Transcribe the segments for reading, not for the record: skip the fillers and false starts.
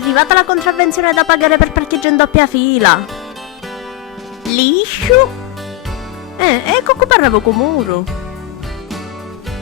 arrivata la contravvenzione da pagare per parcheggio in doppia fila. Liscio? Ecco che parlavo con muro.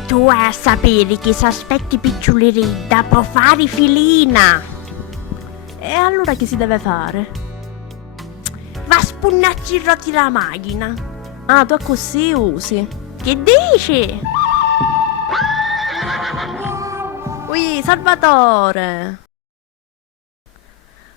Tu a sapere che se aspetti picciuleridda può fare filina. E allora che si deve fare? Va a spunnarci i roti la macchina. Ah, tu così usi. Che dici? Ui, Salvatore!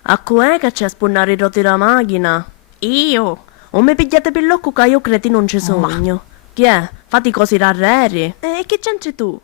A com'è che c'è a spunnare i roti la macchina? Io? O mi pigliate per l'occo che io credi non ci sogno. Chi è? Fatti così rarreri. E che c'entri tu?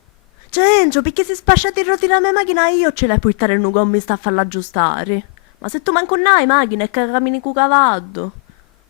Cencio, perché se spasciate i roti la mia macchina io ce l'hai portare in un gommo e sta a farla aggiustare. Ma se tu manco non hai macchina e che cammini cu cavallo.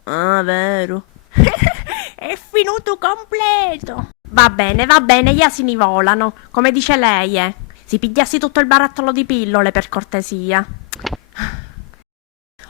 Ah, vero. È finito completo. Va bene, gli asini volano. Come dice lei, eh. Si pigliassi tutto il barattolo di pillole, per cortesia.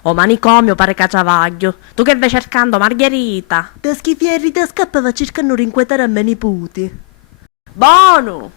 Oh, manicomio, pare cacciavaglio. Tu che vai cercando, Margherita? Da schifieri da scappava cercando di rincuetare a me nipoti. Buono!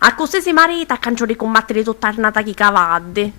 A così si marita a cancio di combattere tutta arnata chi cavalli.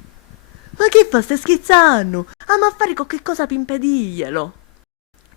Ma che fa, stai scherzando? Ah, ma fare qualche cosa per impediglielo.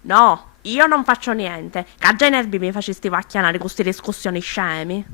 No, io non faccio niente. Che già i nervi mi facesti vacchianare con queste discussioni scemi.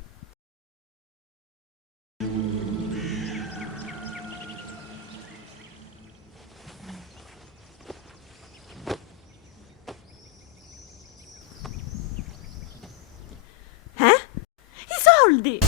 I soldi!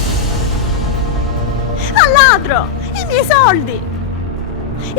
Al ladro! I miei soldi!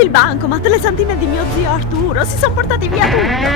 Il bancomat, le santine di mio zio Arturo si sono portati via tutto!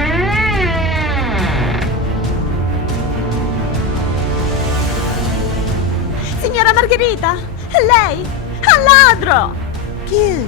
Signora Margherita! È lei! Al ladro! Chi è?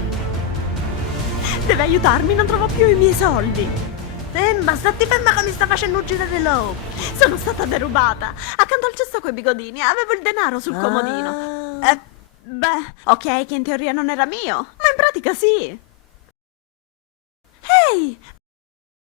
Deve aiutarmi, non trovo più i miei soldi! Ferma, stati ferma che mi sta facendo girare l'occhio! Sono stata derubata! Accanto al cesto coi bigodini avevo il denaro sul comodino. Beh, ok, che in teoria non era mio, ma in pratica sì. Ehi!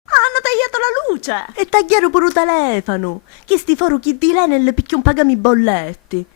Hanno tagliato la luce! E tagliare pure il telefono! Che sti foro chi di lei nel picchion pagami i bolletti!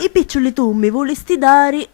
I piccioli tu mi volesti dare...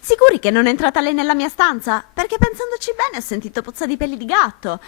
Sicuri che non è entrata lei nella mia stanza? Perché pensandoci bene ho sentito pozza di peli di gatto.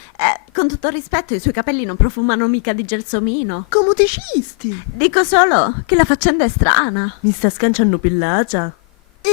Con tutto il rispetto, i suoi capelli non profumano mica di gelsomino. Come ti cisti? Dico solo che la faccenda è strana. Mi sta scanciando pillagia?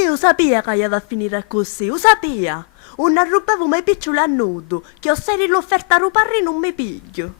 Io sapevo che ia a finire così, lo sapevo. Non arrubavo mai piccioli a nudo, che ho serio l'offerta a rubare non mi piglio.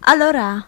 Allora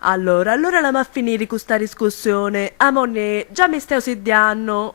la ma a finire con sta discussione. Amone, già mi stai osediando.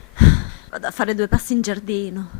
Vado a fare 2 passi in giardino.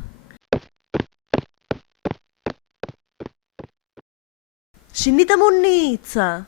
Scendita monnizza!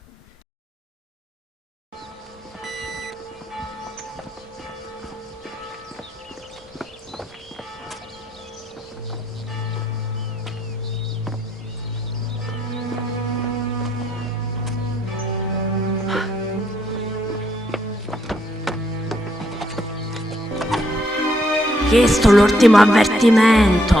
Questo è l'ultimo avvertimento,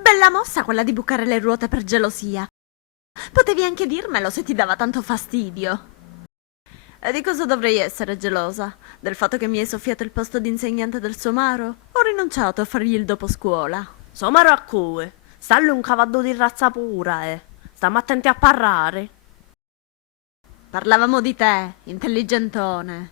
Bella mossa quella di bucare le ruote per gelosia. Potevi anche dirmelo se ti dava tanto fastidio. E di cosa dovrei essere gelosa? Del fatto che mi hai soffiato il posto di insegnante del somaro? Ho rinunciato a fargli il doposcuola. Somaro a cui? Stallo un cavallo di razza pura, Stiamo attenti a parlare. Parlavamo di te, intelligentone.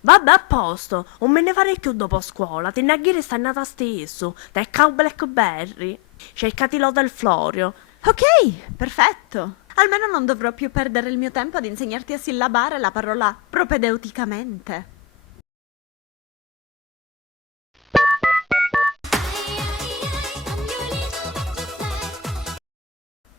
Vabbè, a posto, non me ne farei più dopo scuola, te ne aggiri sta nata stesso, te cow blackberry, cercatelo del Florio. Ok, perfetto. Almeno non dovrò più perdere il mio tempo ad insegnarti a sillabare la parola propedeuticamente.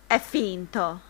È finto.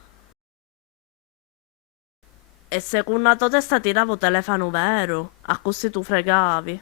E se con una tua testa tiravo telefono vero, a così tu fregavi.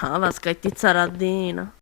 Ah, va scaittizzaraddina.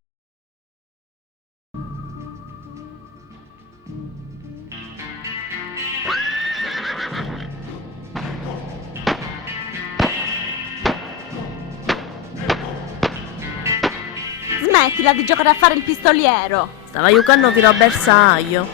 là di giocare a fare il pistoliero. Stava giocando fino a bersaglio.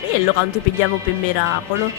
Quello che non ti pigliavo per miracolo.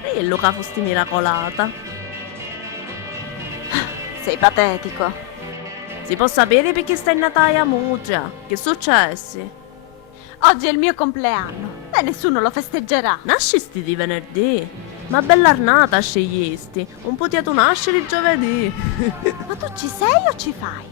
Quello che fosti miracolata. Sei patetico. Si può sapere perché stai in Natale a Muggia? Che successi? Oggi è il mio compleanno e nessuno lo festeggerà. Nascisti di venerdì? Ma bella arnata scegliesti. Un potato nascere il giovedì. Ma tu ci sei o ci fai?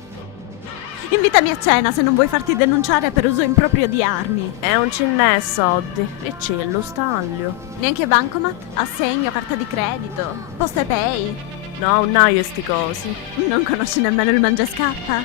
Invitami a cena se non vuoi farti denunciare per uso improprio di armi. E non ce n'è soldi. E c'è lo staglio. Neanche bancomat, assegno, carta di credito, poste pay. No, non hai sti cosi. Non conosci nemmeno il mangiascappa?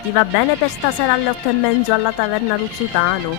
Ti va bene per stasera alle 8:30 alla taverna Ruzzutano?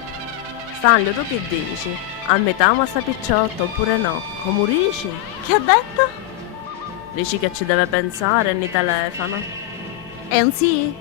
Stanlio, tu che dici? A metà ma sta picciotto oppure no? Come dici? Che ha detto? Dici che ci deve pensare e ne telefona. È un sì?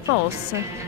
Forse.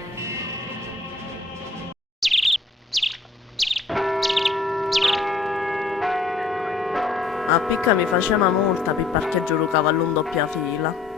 A picca mi faceva una multa per parcheggio un cavallo in doppia fila.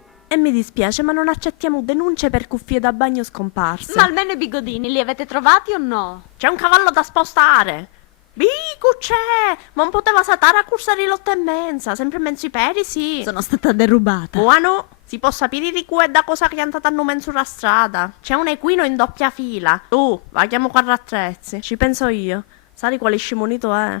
E mi dispiace, ma non accettiamo denunce per cuffie da bagno scomparse. Ma almeno i bigodini li avete trovati o no? C'è un cavallo da spostare! Bico c'è! Ma non poteva saltare a cursare l'8:30, sempre in mezzo ai peri, sì. Sono stata derubata. Buono, si può sapere di cui è da cosa che è andata a mezzo la strada. C'è un equino in doppia fila. Tu, vaghiamo qua attrezzi. Ci penso io. Sai quale scimonito è?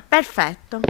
Perfetto.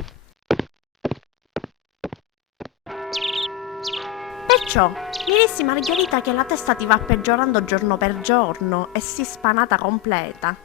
Perciò, mi dissi Margherita che la testa ti va peggiorando giorno per giorno e si spanata completa.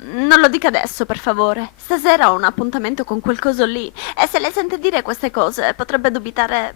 Non lo dica adesso, per favore. Stasera ho un appuntamento con quel coso lì e se lei sente dire queste cose potrebbe dubitare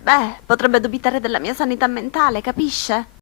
della mia sanità mentale, capisce?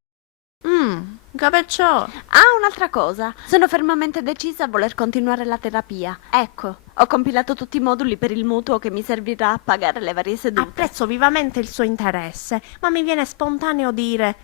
Capecciò. Ah, un'altra cosa. Sono fermamente decisa a voler continuare la terapia. Ecco, ho compilato tutti i moduli per il mutuo che mi servirà a pagare le varie sedute. Apprezzo vivamente il suo interesse, ma mi viene spontaneo dire: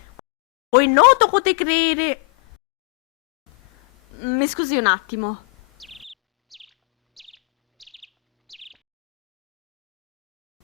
"Poi noto che ti credi". Mi scusi un attimo.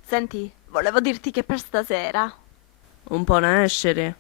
Senti, volevo dirti che per stasera... Un po' nascere.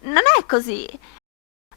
Non è così.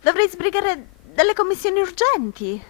Dovrei sbrigare delle commissioni urgenti.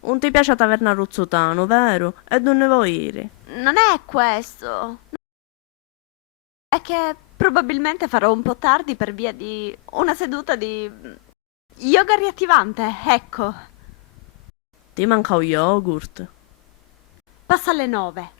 Non ti piace la taverna Ruzzutano, vero? E non ne vuoi ire? Non è questo. È che probabilmente farò un po' tardi per via di una seduta di yoga riattivante, ecco. Ti manca un yogurt. Passa alle 9.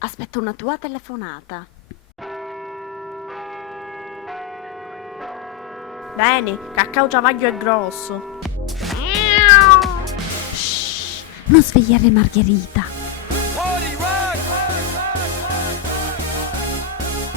Aspetto una tua telefonata. Bene, cacao giavaglio è grosso. Shh, non svegliare Margherita. Party rock!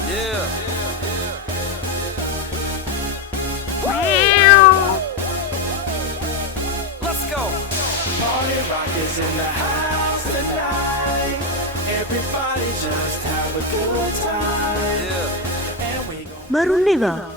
Yeah. Let's go. Party rock is in the house tonight. Everybody just have a good time. Yeah. And we gon' Ma non ne va.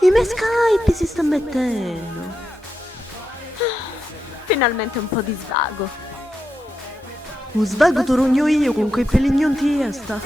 I miei Skype si sta mettendo. Finalmente un po' di svago. Un svago torogno io con quei pelignon in testa.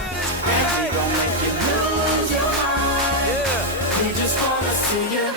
we just wanna see you.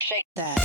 Shake that.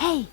Ehi,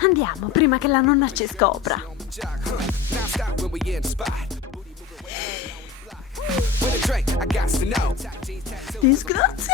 andiamo prima che la nonna ci scopra. Now stop when we in the spot. With a drink, I got to know. Disgraziata!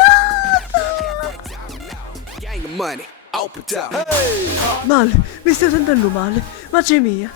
Gang of money, opened up. Hey! Male, mi stai sentendo male. Ma c'è mia.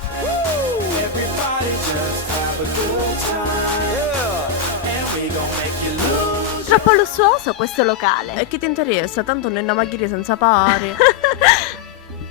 Everybody just have a good time. Yeah. And we gon' make you lose. Troppo lussuoso questo locale. E che ti interessa? Tanto non è una macchina senza pari.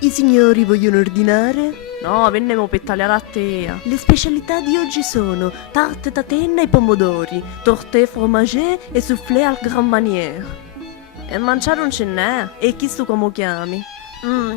I signori vogliono ordinare? No, vennemo per tagliare a te. Le specialità di oggi sono tarte tatenna e pomodori, torte fromagé e soufflé al grand manière. E mangiare non ce n'è. E chi tu come chiami?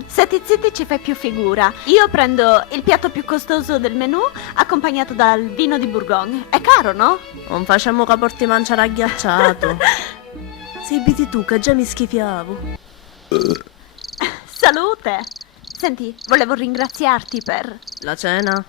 Se ti zitti ci fai più figura. Io prendo il piatto più costoso del menù accompagnato dal vino di Bourgogne. È caro, no? Non facciamo che porti mangiare agghiacciato. Sei biti tu che già mi schifiavo. Salute! Senti, volevo ringraziarti per... La cena?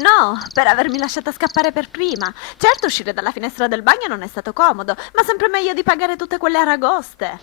No, per avermi lasciata scappare per prima. Certo, uscire dalla finestra del bagno non è stato comodo, ma sempre meglio di pagare tutte quelle aragoste.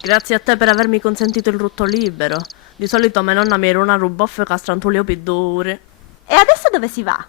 Grazie a te per avermi consentito il rutto libero. Di solito mia nonna mi era una ruboffa che strantulio per d'ore. E adesso dove si va?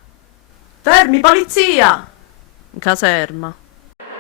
Fermi, polizia! In caserma.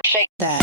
Shake that.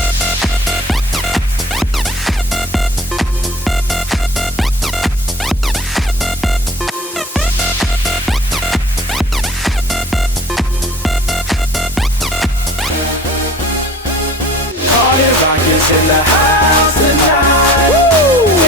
Party rock is in the house tonight.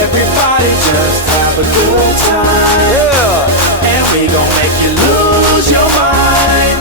Everybody just have a good time. And we gon' make you lose your mind.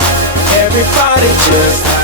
Everybody just have